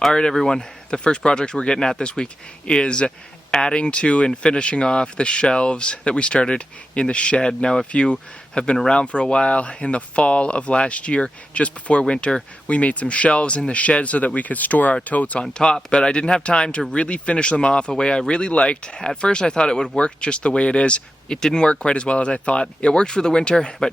Alright everyone, the first project we're getting at this week is adding to and finishing off the shelves that we started in the shed. Now if you have been around for a while, in the fall of last year, just before winter, we made some shelves in the shed so that we could store our totes on top, but I didn't have time to really finish them off a way I really liked. At first I thought it would work just the way it is. It didn't work quite as well as I thought. It worked for the winter, but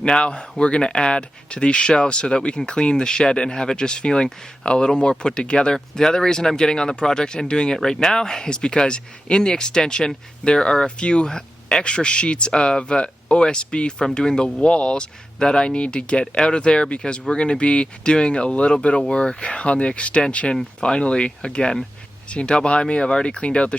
now we're gonna add to these shelves so that we can clean the shed and have it just feeling a little more put together. The other reason I'm getting on the project and doing it right now is because in the extension, there are a few extra sheets of OSB from doing the walls that I need to get out of there because we're gonna be doing a little bit of work on the extension finally again. As you can tell behind me, I've already cleaned out the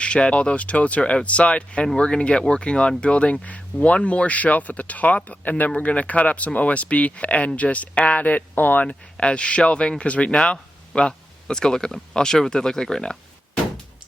shed. All those totes are outside, and we're gonna get working on building one more shelf at the top, and then we're gonna cut up some OSB and just add it on as shelving, because right now, well, let's go look at them. I'll show you what they look like right now.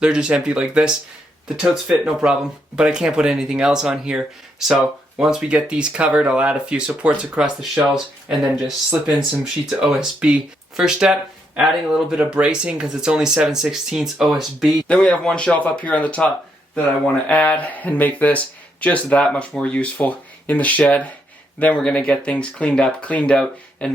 They're just empty like this. The totes fit, no problem, but I can't put anything else on here. So once we get these covered, I'll add a few supports across the shelves, and then just slip in some sheets of OSB. First step, adding a little bit of bracing because it's only 7/16 OSB. Then we have one shelf up here on the top that I want to add and make this just that much more useful in the shed. Then we're going to get things cleaned up, cleaned out, and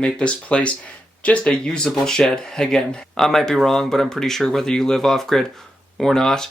make this place just a usable shed again. I might be wrong, but I'm pretty sure whether you live off-grid or not,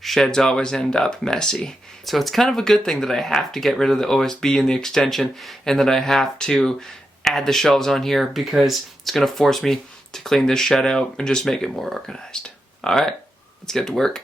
sheds always end up messy. So it's kind of a good thing that I have to get rid of the OSB and the extension and that I have to add the shelves on here because it's going to force me to clean this shed out and just make it more organized. Alright, let's get to work.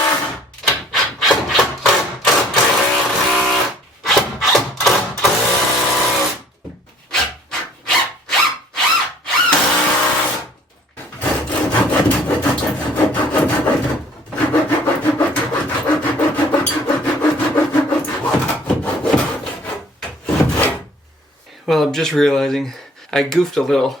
Well, I'm just realizing I goofed a little.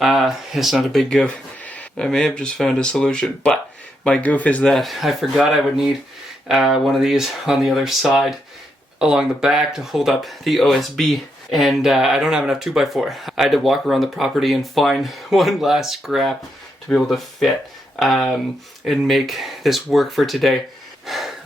It's not a big goof. I may have just found a solution, but my goof is that I forgot I would need one of these on the other side along the back to hold up the OSB, and I don't have enough 2x4. I had to walk around the property and find one last scrap to be able to fit and make this work for today.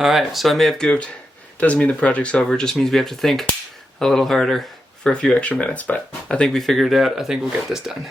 Alright, so I may have goofed. Doesn't mean the project's over, it just means we have to think a little harder for a few extra minutes, but I think we figured it out. I think we'll get this done.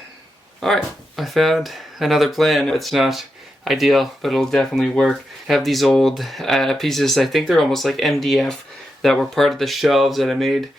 Alright, I found another plan. It's not ideal, but it'll definitely work. I have these old pieces, I think they're almost like MDF, that were part of the shelves that I made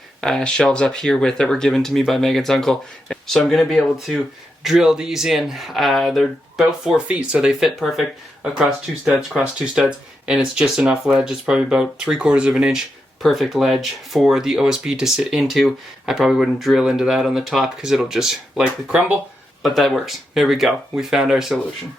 shelves up here with that were given to me by Megan's uncle. So I'm going to be able to drill these in. They're about 4 feet, so they fit perfect across two studs, and it's just enough ledge. It's probably about 3/4 of an inch. Perfect ledge for the OSB to sit into. I probably wouldn't drill into that on the top because it'll just likely crumble, but that works. There we go. We found our solution.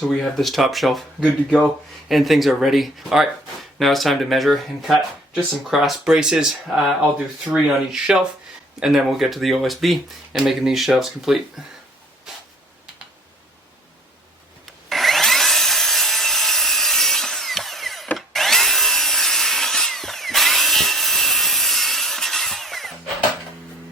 So we have this top shelf good to go and things are ready. All right, now it's time to measure and cut just some cross braces. I'll do 3 on each shelf and then we'll get to the OSB and making these shelves complete.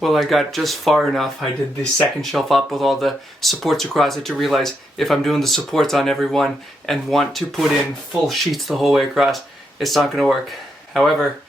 Well, I got just far enough. I did the second shelf up with all the supports across it to realize if I'm doing the supports on every one and want to put in full sheets the whole way across, it's not going to work. However,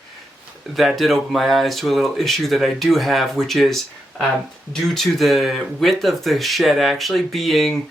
that did open my eyes to a little issue that I do have, which is due to the width of the shed actually being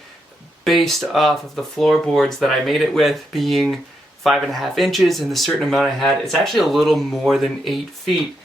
based off of the floorboards that I made it with being 5.5 inches and the certain amount I had, it's actually a little more than 8 feet.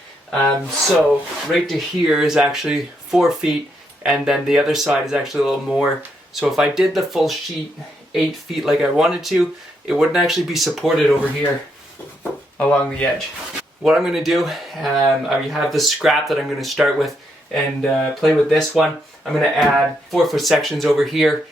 So right to here is actually 4 feet, and then the other side is actually a little more. So if I did the full sheet 8 feet like I wanted to, it wouldn't actually be supported over here along the edge. What I'm going to do, I have the scrap that I'm going to start with and play with this one. I'm going to add 4-foot sections over here.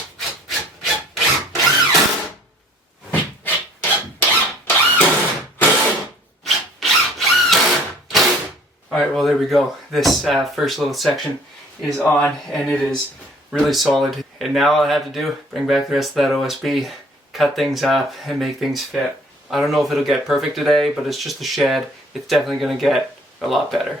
Alright, well there we go. This first little section is on and it is really solid. And now all I have to do, bring back the rest of that OSB, cut things up and make things fit. I don't know if it'll get perfect today, but it's just a shed. It's definitely going to get a lot better.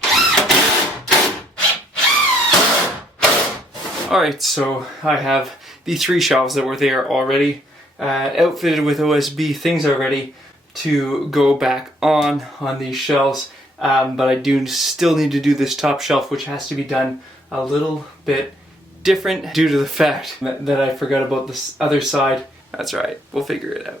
Alright, so I have the 3 shelves that were there already, outfitted with OSB. Things are ready to go back on these shelves, but I do still need to do this top shelf, which has to be done a little bit different due to the fact that I forgot about this other side. That's right, we'll figure it out.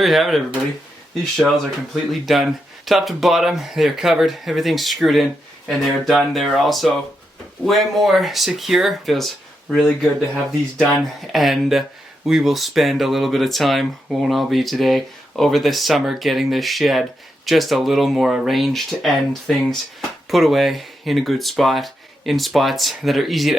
there you have it, everybody. These shelves are completely done. Top to bottom, they are covered, everything's screwed in, and they are done. They're also way more secure. Feels really good to have these done, and we will spend a little bit of time, won't all be today, over this summer getting this shed just a little more arranged and things put away in a good spot, in spots that are easy to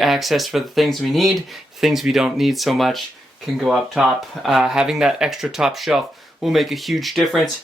access for the things we need. Things we don't need so much can go up top. Having that extra top shelf will make a huge difference.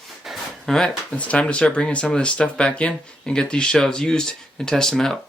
All right, it's time to start bringing some of this stuff back in and get these shelves used and test them out.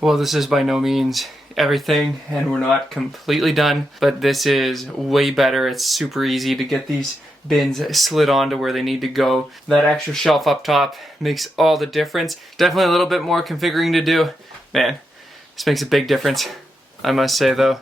Well, this is by no means everything, and we're not completely done, but this is way better. It's super easy to get these bins slid onto where they need to go. That extra shelf up top makes all the difference. Definitely a little bit more configuring to do. Man, this makes a big difference, I must say though.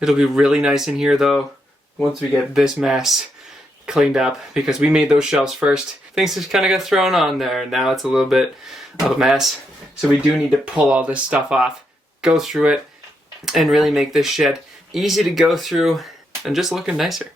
It'll be really nice in here though, once we get this mess cleaned up, because we made those shelves first. Things just kind of got thrown on there, and now it's a little bit of a mess. So we do need to pull all this stuff off, go through it, and really make this shed easy to go through and just looking nicer.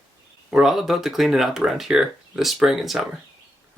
We're all about the cleaning up around here this spring and summer.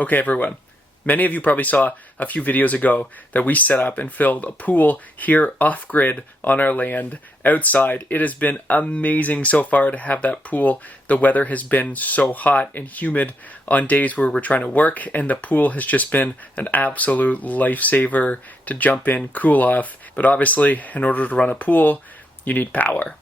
Okay, everyone. Many of you probably saw a few videos ago that we set up and filled a pool here off-grid on our land outside. It has been amazing so far to have that pool. The weather has been so hot and humid on days where we're trying to work, and the pool has just been an absolute lifesaver to jump in, cool off. But obviously, in order to run a pool, you need power,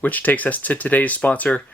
which takes us to today's sponsor,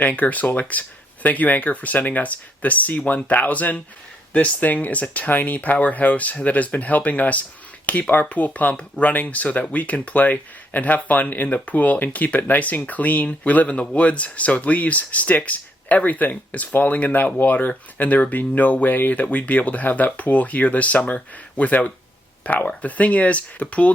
Anker Solix. Thank you, Anker, for sending us the C1000. This thing is a tiny powerhouse that has been helping us keep our pool pump running so that we can play and have fun in the pool and keep it nice and clean. We live in the woods, so leaves, sticks, everything is falling in that water, and there would be no way that we'd be able to have that pool here this summer without power. The thing is, the pool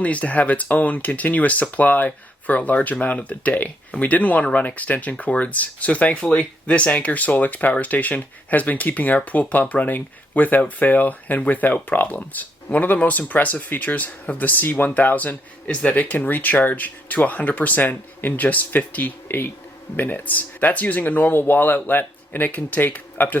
needs to have its own continuous supply for a large amount of the day, and we didn't want to run extension cords, so thankfully this Anker Solix power station has been keeping our pool pump running without fail and without problems. One of the most impressive features of the C1000 is that it can recharge to 100% in just 58 minutes. That's using a normal wall outlet, and it can take up to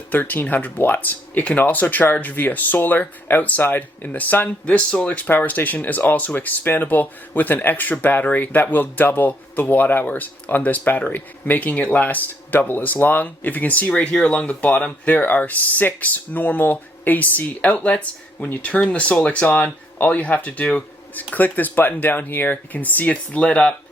1300 watts. It can also charge via solar outside in the sun. This Solix power station is also expandable with an extra battery that will double the watt hours on this battery, making it last double as long. If you can see right here along the bottom, there are 6 normal AC outlets. When you turn the Solix on, all you have to do is click this button down here. You can see it's lit up,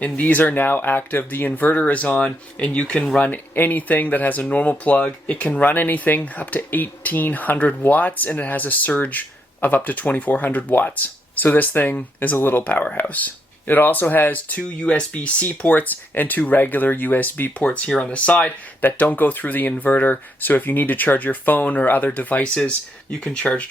and these are now active. The inverter is on, and you can run anything that has a normal plug. It can run anything up to 1800 watts, and it has a surge of up to 2400 watts. So this thing is a little powerhouse. It also has 2 USB-C ports and 2 regular USB ports here on the side that don't go through the inverter. So if you need to charge your phone or other devices, you can charge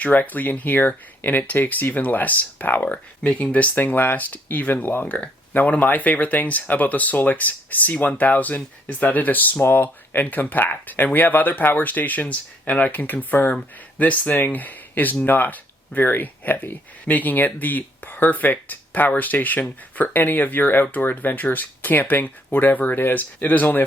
directly in here, and it takes even less power, making this thing last even longer. Now, one of my favorite things about the Solix C1000 is that it is small and compact. And we have other power stations, and I can confirm this thing is not very heavy, making it the perfect power station for any of your outdoor adventures, camping, whatever it is. It is only a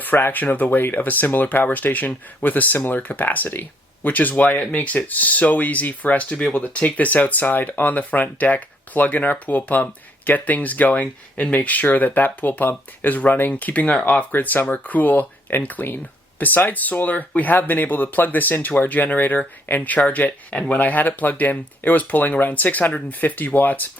fraction of the weight of a similar power station with a similar capacity, which is why it makes it so easy for us to be able to take this outside on the front deck, plug in our pool pump, get things going, and make sure that that pool pump is running, keeping our off-grid summer cool and clean. Besides solar, we have been able to plug this into our generator and charge it, and when I had it plugged in, it was pulling around 650 watts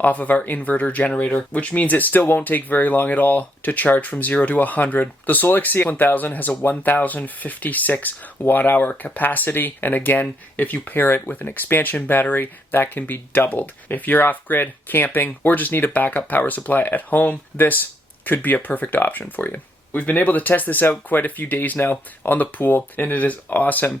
off of our inverter generator, which means it still won't take very long at all to charge from 0 to 100. The Solix C1000 has a 1056 watt-hour capacity, and again, if you pair it with an expansion battery, that can be doubled. If you're off-grid, camping, or just need a backup power supply at home, this could be a perfect option for you. We've been able to test this out quite a few days now on the pool, and it is awesome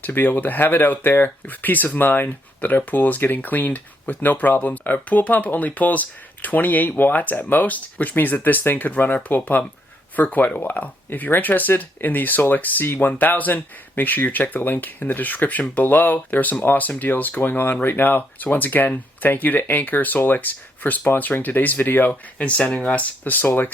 to be able to have it out there with peace of mind that our pool is getting cleaned with no problems. Our pool pump only pulls 28 watts at most, which means that this thing could run our pool pump for quite a while. If you're interested in the Solix C1000, make sure you check the link in the description below. There are some awesome deals going on right now. So once again, thank you to Anker Solix for sponsoring today's video and sending us the Solix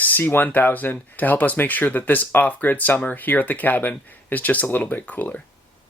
C1000 to help us make sure that this off-grid summer here at the cabin is just a little bit cooler.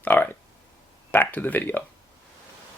All right, back to the video.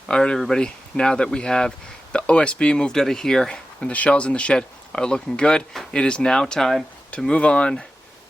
All right, everybody, now that we have the OSB moved out of here and the shelves in the shed are looking good, it is now time to move on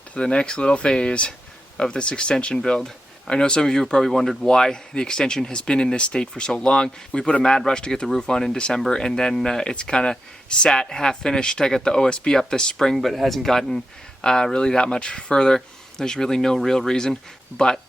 to the next little phase of this extension build. I know some of you have probably wondered why the extension has been in this state for so long. We put a mad rush to get the roof on in December, and then it's kind of sat half finished. I got the OSB up this spring, but it hasn't gotten really that much further. There's really no real reason, but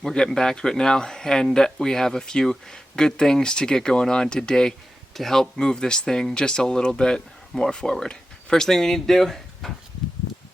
we're getting back to it now, and we have a few good things to get going on today to help move this thing just a little bit more forward. First thing we need to do,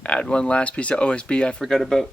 add one last piece of OSB I forgot about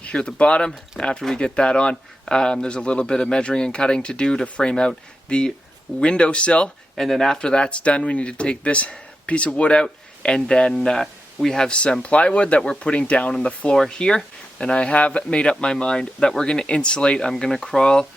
here at the bottom. After we get that on, there's a little bit of measuring and cutting to do to frame out the windowsill, and then after that's done, we need to take this piece of wood out, and then we have some plywood that we're putting down on the floor here, and I have made up my mind that we're going to insulate. I'm going to crawl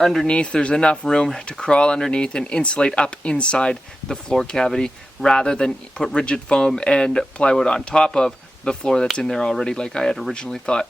underneath. There's enough room to crawl underneath and insulate up inside the floor cavity rather than put rigid foam and plywood on top of the floor that's in there already like I had originally thought.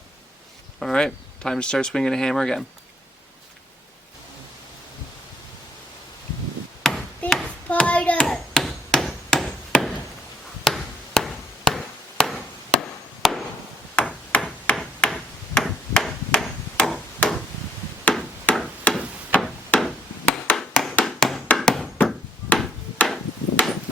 Alright, time to start swinging a hammer again. Big spider!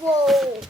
Whoa!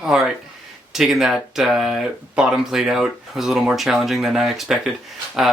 Alright, taking that bottom plate out was a little more challenging than I expected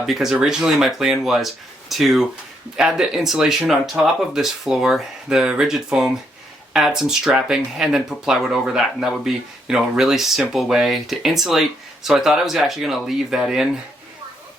because originally my plan was to add the insulation on top of this floor, the rigid foam, add some strapping, and then put plywood over that, and that would be, you know, a really simple way to insulate. So I thought I was actually going to leave that in.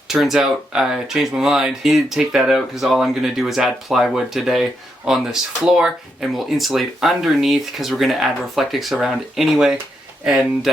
Turns out I changed my mind. Needed to take that out because all I'm going to do is add plywood today on this floor, and we'll insulate underneath because we're going to add Reflectix around anyway. And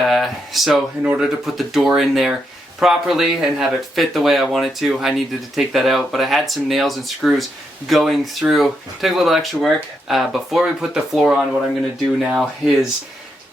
so in order to put the door in there properly and have it fit the way I wanted to, I needed to take that out. But I had some nails and screws going through. Took a little extra work. Before we put the floor on, what I'm going to do now is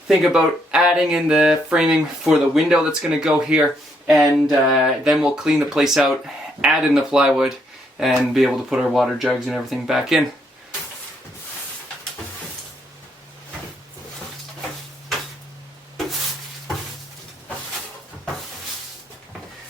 think about adding in the framing for the window that's going to go here. And then we'll clean the place out, add in the plywood, and be able to put our water jugs and everything back in.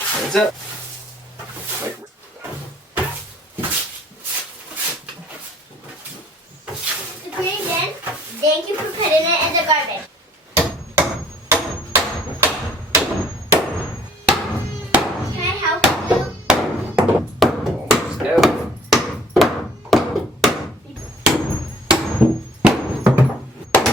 Heads up. The green bin, thank you for putting it in the garbage.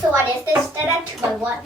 So what is this? Instead of 2x1.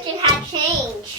think it had changed.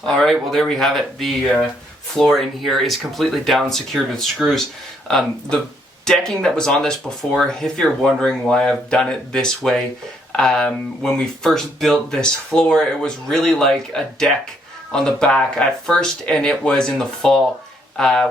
Alright, well there we have it. The floor in here is completely down, secured with screws. The decking that was on this before, if you're wondering why I've done it this way, when we first built this floor, it was really like a deck on the back at first, and it was in the fall.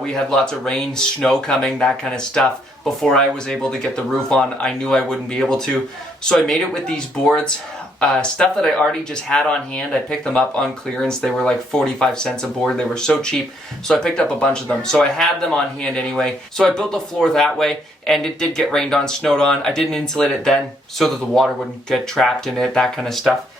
We had lots of rain, snow coming, that kind of stuff. Before I was able to get the roof on, I knew I wouldn't be able to. So I made it with these boards. Stuff that I already just had on hand. I picked them up on clearance. They were like 45 cents a board. They were so cheap. So I picked up a bunch of them. So I had them on hand anyway. So I built the floor that way, and it did get rained on, snowed on. I didn't insulate it then so that the water wouldn't get trapped in it, that kind of stuff.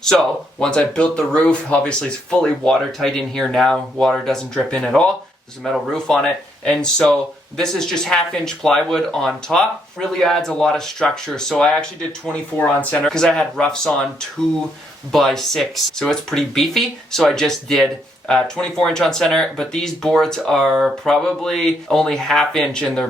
So once I built the roof, obviously it's fully watertight in here now. Water doesn't drip in at all. There's a metal roof on it. And so this is just 1/2-inch plywood on top. Really adds a lot of structure. So I actually did 24 on center because I had roughs on 2x6. So it's pretty beefy. So I just did 24-inch on center, but these boards are probably only 1/2 inch, and they're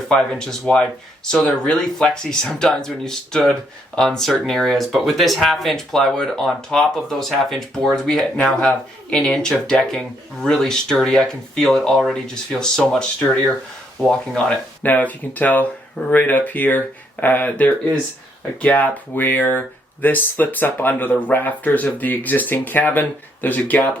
5 inches wide. So they're really flexy sometimes when you stood on certain areas. But with this 1/2-inch plywood on top of those 1/2-inch boards, we now have 1 inch of decking, really sturdy. I can feel it already, just feels so much sturdier walking on it. Now, if you can tell right up here, there is a gap where this slips up under the rafters of the existing cabin. There's a gap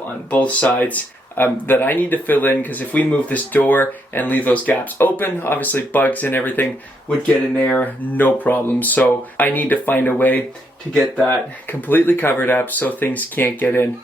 on both sides that I need to fill in, because if we move this door and leave those gaps open, obviously bugs and everything would get in there, no problem. So I need to find a way to get that completely covered up so things can't get in.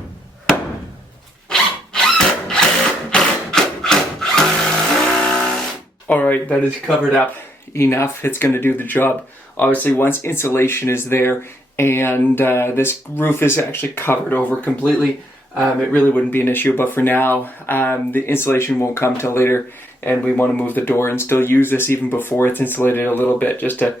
Alright, that is covered up enough. It's going to do the job. Obviously, once insulation is there and this roof is actually covered over completely, it really wouldn't be an issue. But for now, the insulation won't come till later, and we want to move the door and still use this even before it's insulated a little bit, just to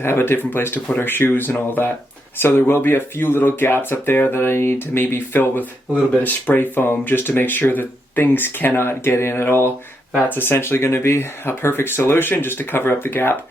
have a different place to put our shoes and all that. So there will be a few little gaps up there that I need to maybe fill with a little bit of spray foam, just to make sure that things cannot get in at all. That's essentially going to be a perfect solution, just to cover up the gap.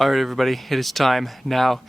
Alright everybody, it is time now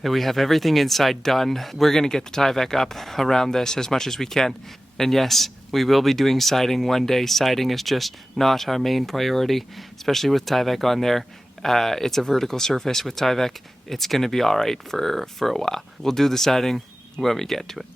that we have everything inside done. We're going to get the Tyvek up around this as much as we can. And yes, we will be doing siding one day. Siding is just not our main priority, especially with Tyvek on there. It's a vertical surface with Tyvek. It's going to be alright for a while. We'll do the siding when we get to it.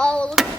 Oh, look at the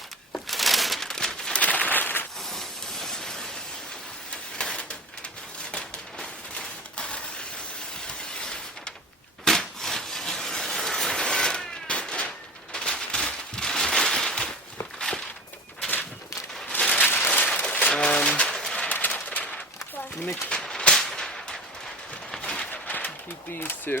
too.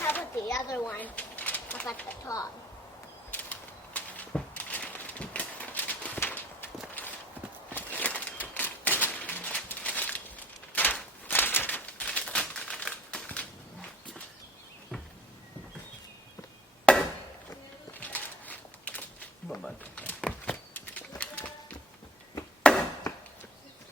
How about the other one? Up at the top.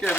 Good.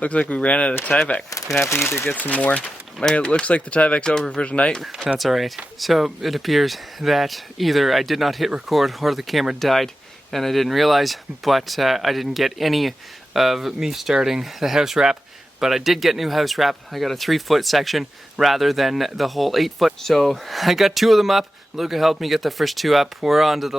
Looks like we ran out of Tyvek. Gonna have to either get some more. It looks like the Tyvek's over for tonight. That's alright. So it appears that either I did not hit record or the camera died and I didn't realize, but I didn't get any of me starting the house wrap. But I did get new house wrap. I got a 3-foot section rather than the whole 8-foot. So I got 2 of them up. Luca helped me get the first 2 up. We're on to the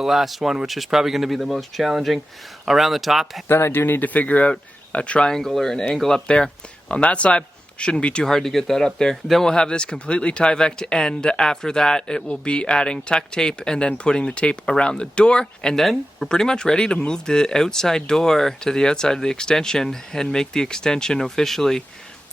last one, which is probably going to be the most challenging around the top. Then I do need to figure out a triangle or an angle up there. On that side, shouldn't be too hard to get that up there. Then we'll have this completely Tyvek'd, and after that it will be adding tuck tape and then putting the tape around the door. And then we're pretty much ready to move the outside door to the outside of the extension and make the extension officially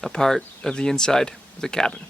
a part of the inside of the cabin.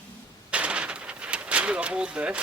I'm gonna hold this.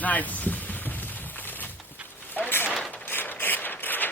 Nice.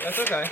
That's okay.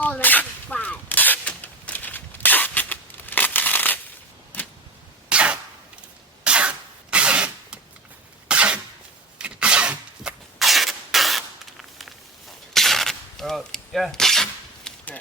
Oh, that's fun. Oh, yeah. Okay.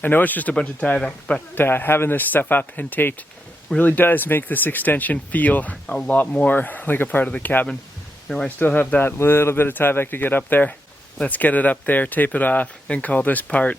I know it's just a bunch of Tyvek, but having this stuff up and taped really does make this extension feel a lot more like a part of the cabin. You know, I still have that little bit of Tyvek to get up there. Let's get it up there, tape it off, and call this part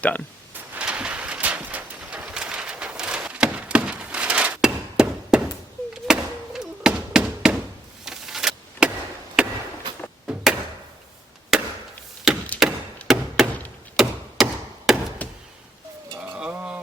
done.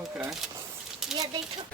Okay. Yeah, they took.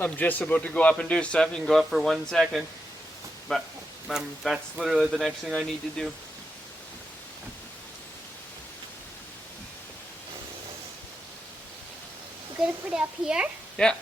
I'm just about to go up and do stuff. You can go up for 1 second. But that's literally the next thing I need to do. You're gonna put it up here? Yeah.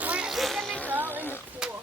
When are we gonna go in the pool?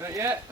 Not yet.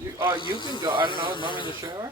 You can go. I don't know. Is Mom in the shower?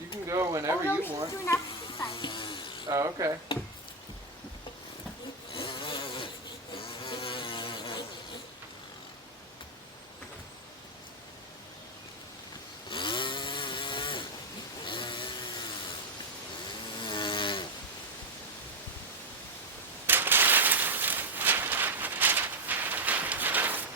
You can go whenever you want. Doing exercise. Oh, okay.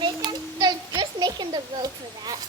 They're just making the road for that.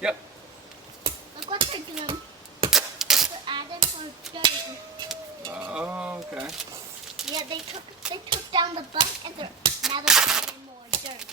Yep. Look what they're doing. They're adding more dirt. Oh, okay. Yeah, they took down the bus and now they're adding more dirt.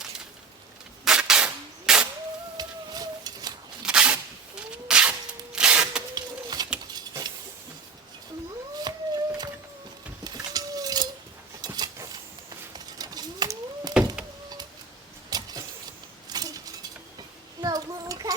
No, Luca,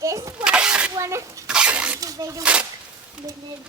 this is what I want to activate with it.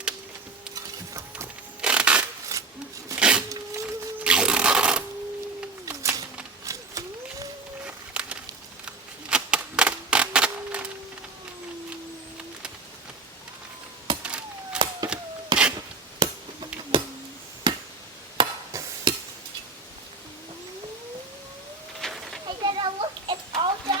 Hey, Dada, look, it's all done.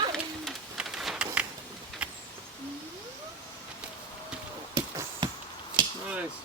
Nice.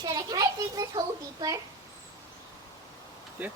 Dada, can I dig this hole deeper? Yeah.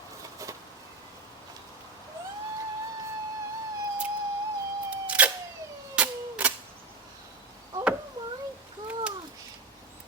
Oh my gosh.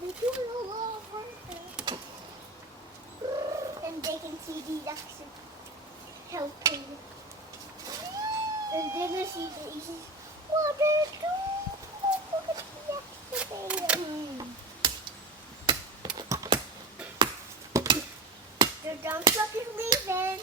They're doing a lot of work there. And they can see the ducks helping. And then they see what they're doing. Look at the excavator. The dump truck is leaving.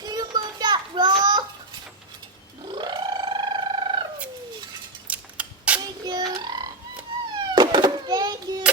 Do you move that rock? Thank you. Thank you.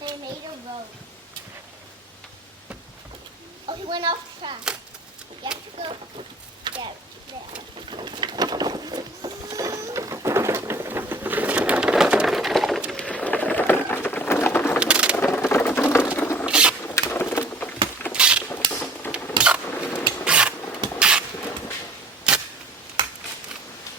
They made a road. Oh, he went off track. You have to go get there.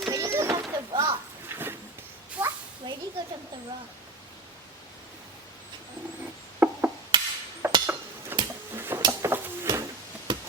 Where do you go jump the rock? What? Where do you go jump the rock?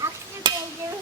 Excavator.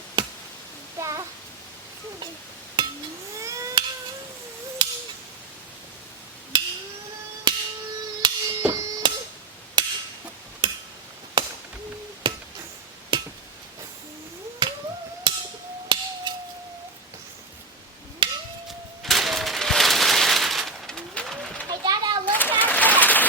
Hey, Dada, look at this.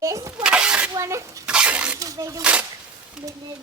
This is what I want to activate with it.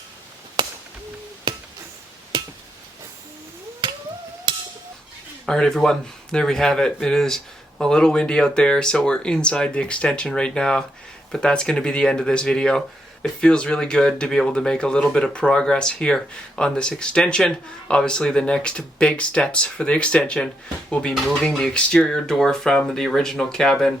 All right, everyone, there we have it. It is a little windy out there, so we're inside the extension right now, but that's going to be the end of this video. it feels really good to be able to make a little bit of progress here on this extension. Obviously the next big steps for the extension will be moving the exterior door from the original cabin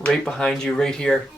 right behind you, right here,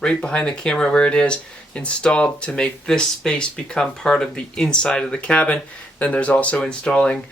right behind the camera where it is installed, to make this space become part of the inside of the cabin. Then there's also installing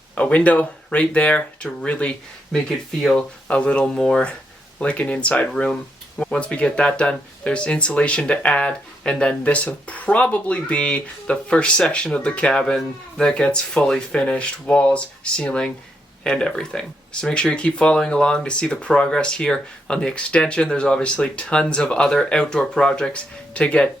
a window right there to really make it feel a little more like an inside room. Once we get that done, there's insulation to add, and then this will probably be the first section of the cabin that gets fully finished, walls, ceiling, and everything. So make sure you keep following along to see the progress here on the extension. There's obviously tons of other outdoor projects to get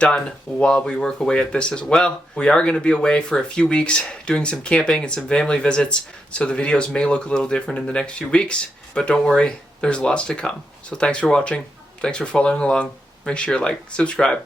done while we work away at this as well. We are going to be away for a few weeks doing some camping and some family visits, so the videos may look a little different in the next few weeks, but don't worry, there's lots to come. So thanks for watching. Thanks for following along. Make sure you like, subscribe,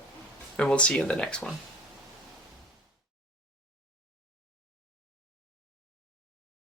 and we'll see you in the next one.